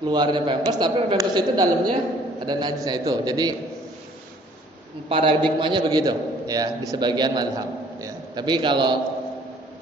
luarnya pampers, tapi pampers itu dalamnya ada najisnya itu. Jadi paradigmanya begitu ya di sebagian mazhab ya. Tapi kalau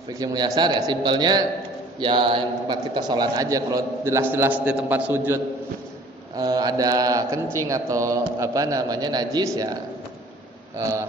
fikih muyasar ya simpelnya ya yang tempat kita sholat aja. Kalau jelas-jelas di tempat sujud ada kencing atau najis ya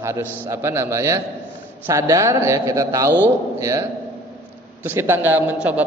harus sadar ya, kita tahu ya. Terus kita nggak mencoba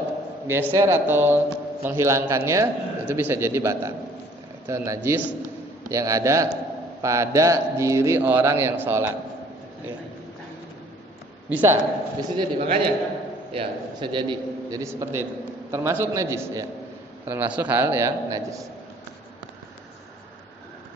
geser atau menghilangkannya, itu bisa jadi batal. Itu najis yang ada pada diri orang yang sholat ya. Bisa jadi, makanya ya bisa jadi seperti itu, termasuk najis ya, termasuk hal yang najis.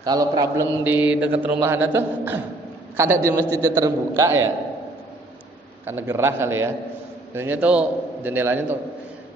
Kalau problem di dekat rumah Anda tuh kadang di masjidnya terbuka ya, karena gerah kali ya, biasanya tuh jendelanya tuh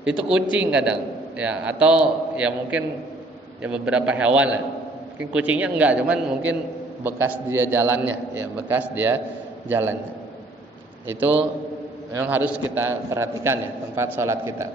itu kucing kadang ya, atau ya mungkin ya beberapa hewan lah. Mungkin kucingnya enggak, cuman mungkin bekas dia jalannya ya, itu memang harus kita perhatikan ya, tempat sholat kita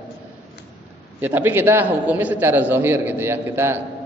ya. Tapi kita hukumnya secara zahir gitu ya, kita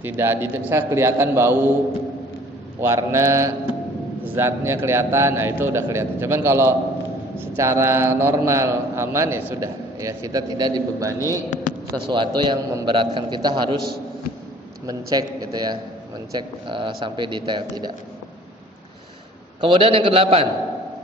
tidak bisa kelihatan bau, warna, zatnya kelihatan, nah itu udah kelihatan. Cuman kalau secara normal aman ya sudah ya, kita tidak dibebani sesuatu yang memberatkan kita harus mencek gitu ya, sampai detail, tidak. Kemudian yang ke-8,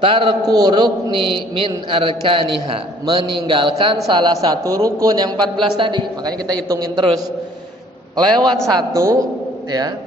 tarku rukni min arkaniha, meninggalkan salah satu rukun yang 14 tadi. Makanya kita hitungin terus. Lewat satu ya,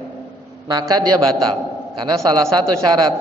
maka dia batal. Karena salah satu syarat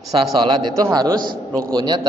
sah salat itu harus rukunnya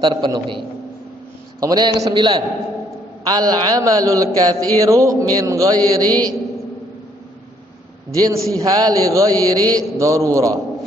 terpenuhi. Kemudian yang 9, al-amalul katsiru min ghairi jinsiha li ghairi darurah.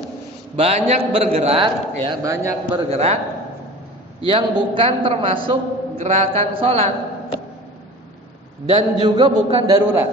Banyak bergerak ya, banyak bergerak yang bukan termasuk gerakan sholat dan juga bukan darurat.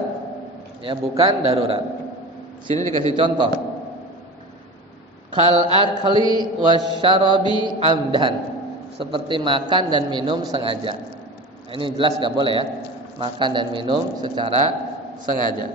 Ya, bukan darurat. Sini dikasih contoh. Kal akli wasyarabi amdan, seperti makan dan minum sengaja. Nah, ini jelas gak boleh ya, makan dan minum secara sengaja.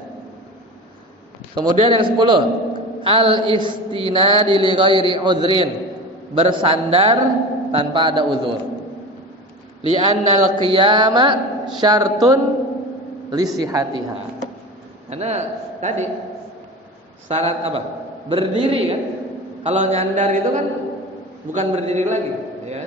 Kemudian yang 10, al-istinadi li ghairi udhrin, bersandar tanpa ada uzur. Li'annal qiyama syartun li sihatiha. Karena tadi syarat apa? Berdiri kan? Kalau nyandar itu kan bukan berdiri lagi, ya.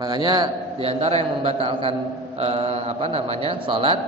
Makanya diantara yang membatalkan salat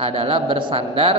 adalah bersandar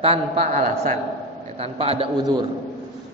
tanpa alasan, ya, tanpa ada uzur.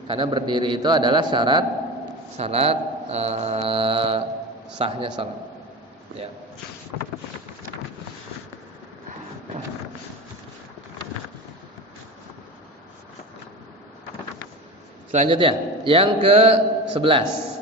Karena berdiri itu adalah syarat sahnya salat. Ya. Selanjutnya, yang ke-11.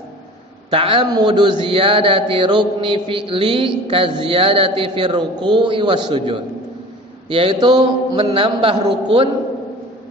Ta'ammudu ziyadati rukni fi'li ka ziyadati fi ruku'i was sujud. Yaitu menambah rukun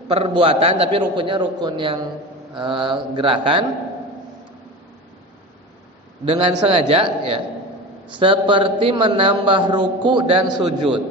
perbuatan, tapi rukunnya rukun yang gerakan dengan sengaja ya. Seperti menambah ruku dan sujud.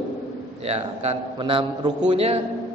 Ya, kan rukunya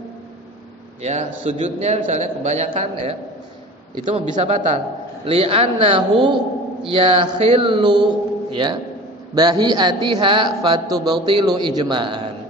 ya, sujudnya misalnya kebanyakan ya, itu bisa batal. Li'annahu yakhillu ya bahi'atiha fatubtilu ijma'an.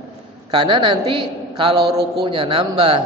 Karena nanti kalau rukunya nambah,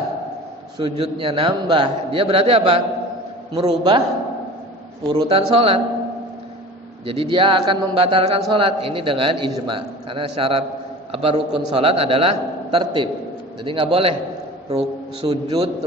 sujudnya nambah, dia berarti apa? Merubah urutan sholat. Jadi dia akan membatalkan sholat ini dengan ijma. Karena syarat rukun sholat adalah tertib. Jadi nggak boleh sujud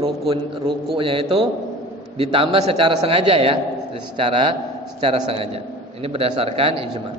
rukunya itu ditambah secara sengaja ya, secara sengaja. Ini berdasarkan ijma.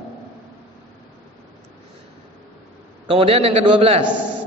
Kemudian yang ke-12,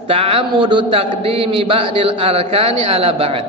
ta'amudu taqdimi ba'dil arkani ala ba'd,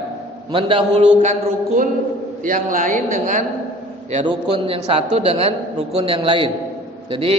mendahulukan rukun yang lain dengan ya, rukun yang satu dengan rukun yang lain. Jadi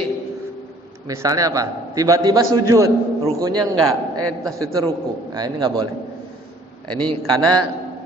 misalnya apa? Tiba-tiba sujud, rukunya enggak, tas itu ruku. Nah, ini enggak boleh. Ini karena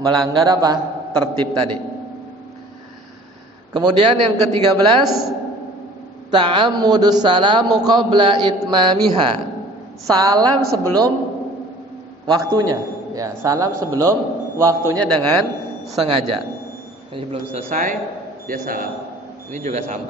melanggar apa? Tertib tadi. Kemudian yang ke-13, ta'ammudus salamu qabla itmamiha. Salam sebelum waktunya. Ya, salam sebelum waktunya dengan sengaja. Ini belum selesai, dia salam. Ini juga sama.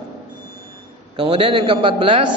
Kemudian yang ke-14,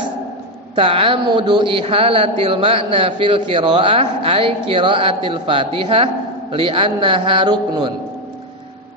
ta'amudu ihalatil makna fil qiraah ay qiraatil Fatihah li'annaha ruknun.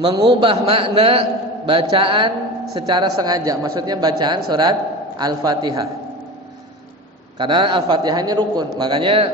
Mengubah makna bacaan secara sengaja, maksudnya bacaan surat Al-Fatihah. Karena Al-Fatihah ini rukun, makanya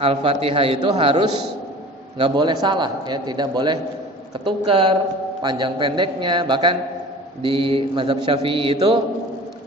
Al-Fatihah itu harus enggak boleh salah ya, tidak boleh ketukar panjang pendeknya. Bahkan di mazhab Syafi'i itu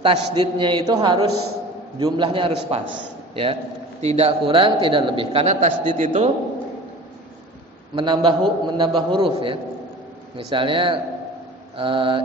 tasdidnya itu harus jumlahnya harus pas ya, tidak kurang tidak lebih. Karena tasdid itu menambah huruf ya. Misalnya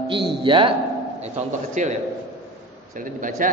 iya, contoh kecil ya. Misalnya dibaca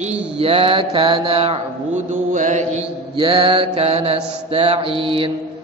iyyaka na'budu wa iyyaka nasta'in.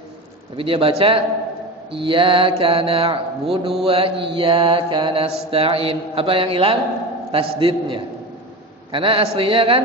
Tapi dia baca iyyaka na'budu wa iyyaka nasta'in. Apa yang hilang? Tasdidnya. Karena aslinya kan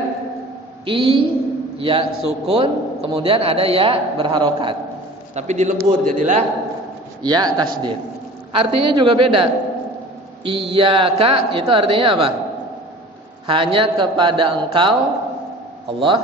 ya sukun, kemudian ada ya berharokat. Tapi dilebur jadilah ya tasdid. Artinya juga beda. Iyyaka itu artinya apa? Hanya kepada Engkau Allah,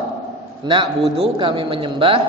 na'budu kami menyembah,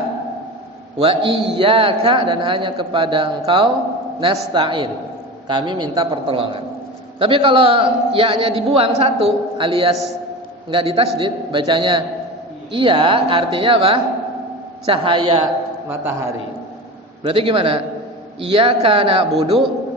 wa iyyaka dan hanya kepada Engkau nasta'in kami minta pertolongan. Tapi kalau ya-nya dibuang satu alias enggak ditasydid, bacanya iya, artinya apa? Cahaya matahari. Berarti gimana? Iyyaka na'budu,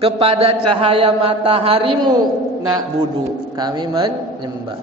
kepada cahaya mataharimu na'budu, kami menyembah.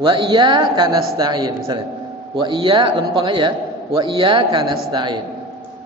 Wa iyyaka nasta'in misalnya. Wa iya lempeng aja. Wa iyyaka nasta'in.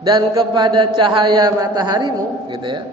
Dan kepada cahaya mataharimu gitu ya,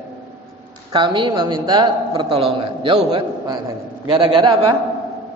kami meminta pertolongan. Jauh kan maknanya. Gara-gara apa?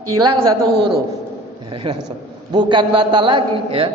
Hilang satu huruf. Bukan batal lagi ya.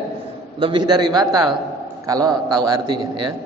Lebih dari batal kalau tahu artinya ya.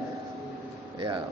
Ya.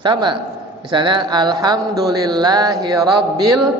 Sama. Misalnya alhamdulillahi rabbil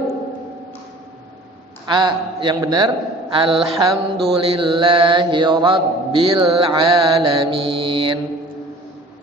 yang benar alhamdulillahi rabbil alamin.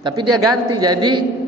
Tapi dia ganti jadi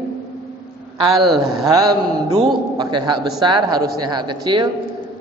alhamdu, pakai hak besar, harusnya hak kecil.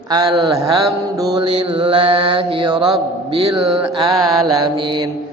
Alhamdulillahi rabbil alamin.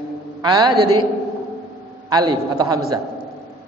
A jadi alif atau hamzah.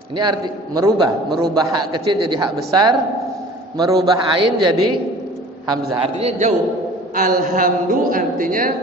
Ini arti merubah hak kecil jadi hak besar, merubah ain jadi hamzah. Artinya jauh. Alhamdu artinya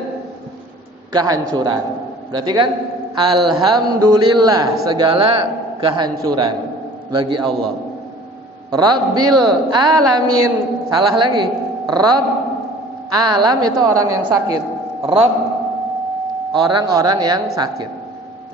kehancuran. Berarti kan alhamdulillah segala kehancuran bagi Allah. Rabbil alamin, salah lagi. Rabb, alam itu orang yang sakit. Rabb, orang-orang yang sakit.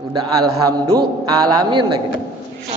Udah alhamdu alamin lagi.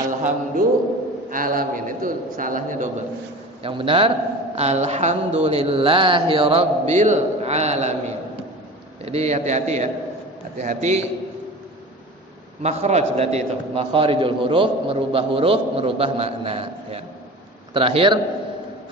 Alhamdu alamin, itu salahnya double. Yang benar alhamdulillahi rabbil alamin. Jadi hati-hati ya. Hati-hati makhraj berarti itu. Makharijul huruf, merubah makna ya. Terakhir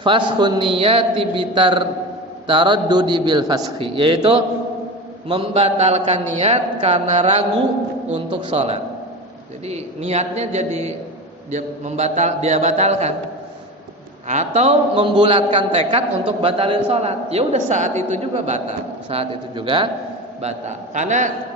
faskhun niyati bitar taraddudi bil faskhi, yaitu membatalkan niat karena ragu untuk sholat. Jadi niatnya jadi dia batalkan, atau membulatkan tekad untuk batalin sholat. Ya udah saat itu juga batal. Karena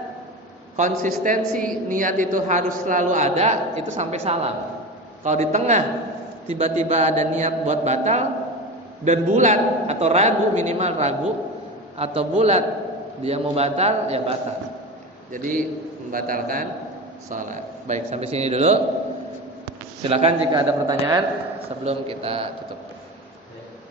konsistensi niat itu harus selalu ada, itu sampai salam. Kalau di tengah tiba-tiba ada niat buat batal dan bulat atau ragu, minimal ragu atau bulat dia mau batal, ya batal. Jadi membatalkan sholat. Baik, sampai sini dulu. Silakan jika ada pertanyaan sebelum kita tutup.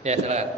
Ya, silakan.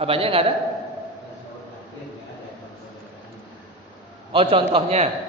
Apanya nggak ada? Oh, contohnya.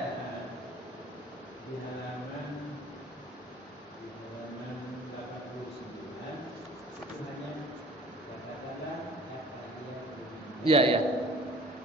Iya, iya.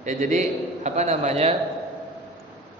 Ya, jadi apa namanya?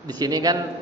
Di sini kan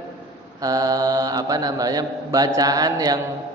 bacaan yang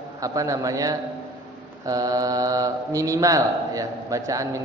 minimal ya, bacaan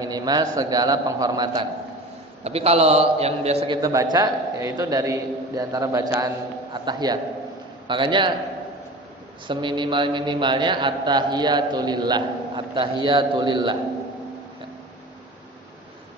minimal segala penghormatan. Tapi kalau yang biasa kita baca yaitu di antara bacaan at-tahiyat. Makanya seminimal-minimalnya at-tahiyatulillah. Ya.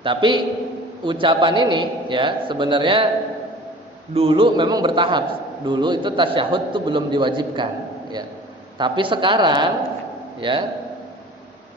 Tapi ucapan ini ya sebenarnya dulu memang bertahap. Dulu itu tasyahud itu belum diwajibkan ya. Tapi sekarang ya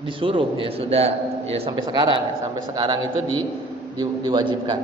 disuruh ya, sudah ya sampai sekarang itu diwajibkan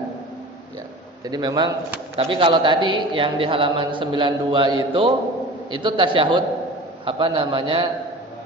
ya. Jadi memang, tapi kalau tadi yang di halaman 92 itu tasyahud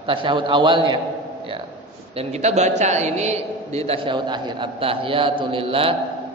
tasyahud awalnya ya. Dan kita baca ini di tasyahud akhir, at-tahiyatulillah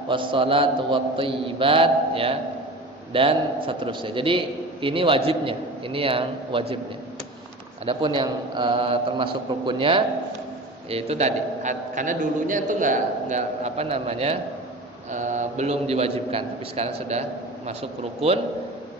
wassalatu wathayyibat ya, dan seterusnya. Jadi ini wajibnya, ini yang wajibnya. Adapun yang termasuk rukunnya yaitu tadi, karena dulunya itu nggak belum diwajibkan, tapi sekarang sudah masuk rukun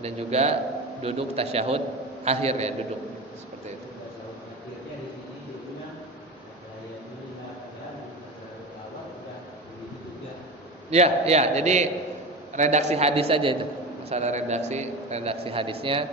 dan juga duduk tasyahud akhir ya, duduk seperti itu. Ya, ya. Jadi redaksi hadis aja itu. Masalah redaksi hadisnya,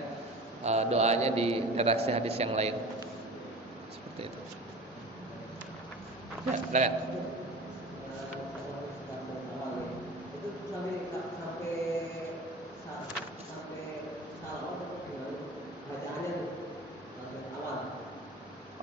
doanya di redaksi hadis yang lain. Seperti Seperti itu. Ya, silakan.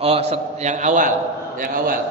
Oh, yang awal, yang awal.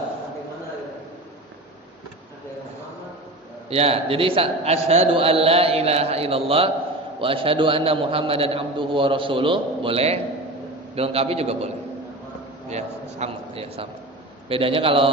Ya, jadi asyhadu an la ilaha illallah wa asyhadu anna Muhammadan abduhu wa rasuluh boleh, dilengkapi juga boleh. Ya, sama, ya sama. Bedanya kalau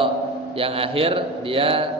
yang akhir dia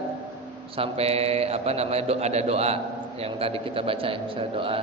sampai ada doa yang tadi kita baca ya, misalnya doa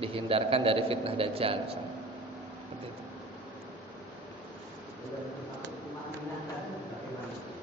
dihindarkan dari fitnah dajjal misalnya. Seperti itu.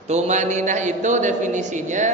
Tumaninah itu definisinya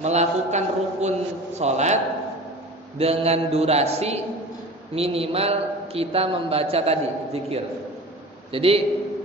melakukan rukun sholat dengan durasi minimal kita membaca tadi zikir. Jadi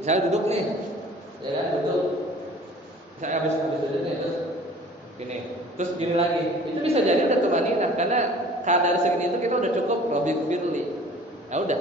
saya duduk nih, ya kan, duduk. Saya habis duduk nih, terus gini, terus gini lagi. Itu bisa jadi udah tumaninah karena kadar segini itu kita udah cukup Rabbi firli. Ya udah.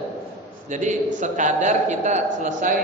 Jadi sekadar kita selesai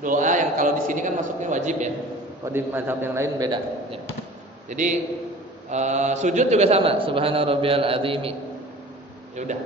doa yang kalau di sini kan masuknya wajib ya. Kalau di mazhab yang lain beda. Ya. Jadi sujud juga sama, subhana rabbiyal azimi. Ya udah.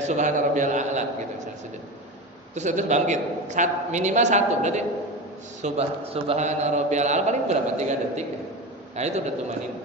Subhana rabbiyal a'la gitu misalnya sujud. Terus bangkit. Minimal satu berarti subhana rabbiyal a'la paling berapa? 3 detik ya. Nah, itu udah tumaninah.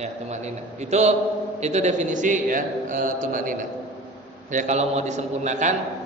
Ya, tumaninah. Itu definisi ya tumaninah. Ya kalau mau disempurnakan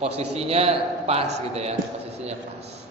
posisinya pas gitu ya, posisinya pas.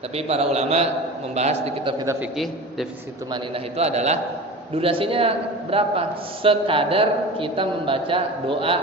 Tapi para ulama membahas di kitab-kitab fikih definisi tumaninah itu adalah durasinya berapa? Sekadar kita membaca doa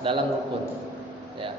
dalam rukun. Ya.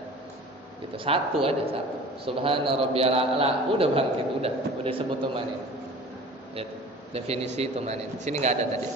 Gitu, satu aja. Subhana rabbiyal a'la, udah bangkit, udah sebut tumaninah. Ya, definisi tumaninah. Sini enggak ada tadi.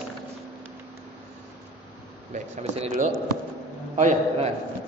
Baik, sampai sini dulu. Oh ya, silakan.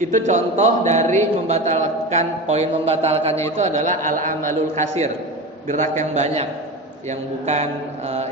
Itu contoh dari poin membatalkannya itu adalah al-amalul kasir, gerak yang banyak, yang bukan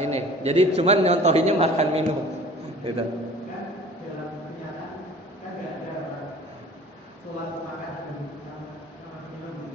ini. Jadi cuman nyontohinnya makan minum, gitu.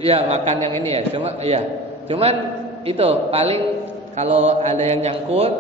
Iya, makan yang ini ya, cuman itu paling kalau ada yang nyangkut,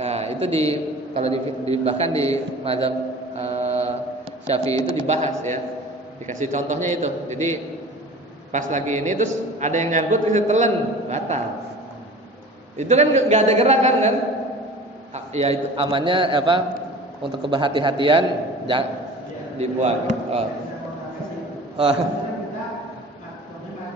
nah itu bahkan di mazhab Syafi'i itu dibahas ya, dikasih contohnya itu. Jadi pas lagi ini terus ada yang nyangkut terus telan, batal. Itu kan nggak ada gerakan kan? Ya itu amannya untuk kehati-hatian jangan dibuang.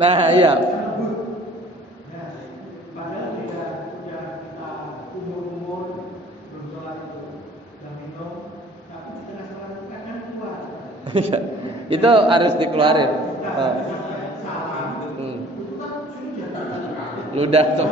Nah iya. Itu harus dikeluarin. Ludah tuh.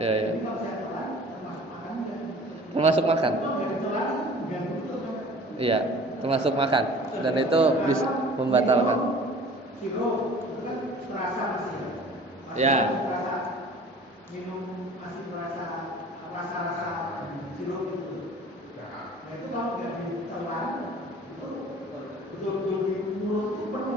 Ya. Termasuk makan. Iya, termasuk makan. Dan itu bisa membatalkan. Ya.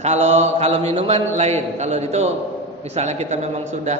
Kalau minuman lain. Kalau itu misalnya kita memang sudah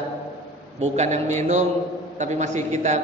bukan yang minum tapi masih kita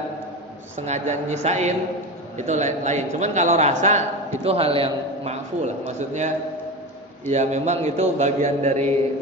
sengaja nyisain, itu lain. Cuman kalau rasa itu hal yang ma'fu lah. Maksudnya ya memang itu bagian dari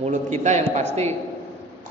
mulut kita yang pasti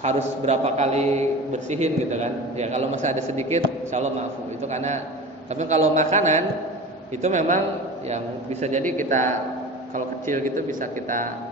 harus berapa kali bersihin gitu kan. Ya kalau masih ada sedikit insyaallah ma'fu. Itu karena, tapi kalau makanan itu memang yang bisa jadi kita kalau kecil gitu bisa kita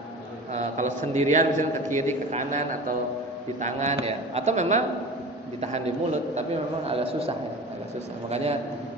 kalau sendirian misalnya ke kiri ke kanan atau di tangan ya, atau memang ditahan di mulut, tapi memang agak susah ya, agak susah. Makanya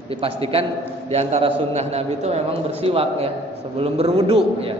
dipastikan di antara sunnah Nabi itu memang bersiwak ya sebelum berwudu ya,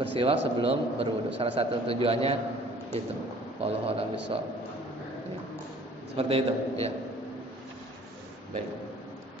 bersiwak sebelum berwudu. Salah satu tujuannya itu. Wallahu a'lam bishawab. Seperti itu ya. Baik.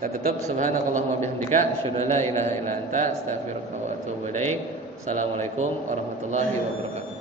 Kita tutup. Subhanakallahumma bihamdika asyhadu an la ilaha illa anta astaghfiruka wa atubu ilaik. Assalamualaikum warahmatullahi wabarakatuh.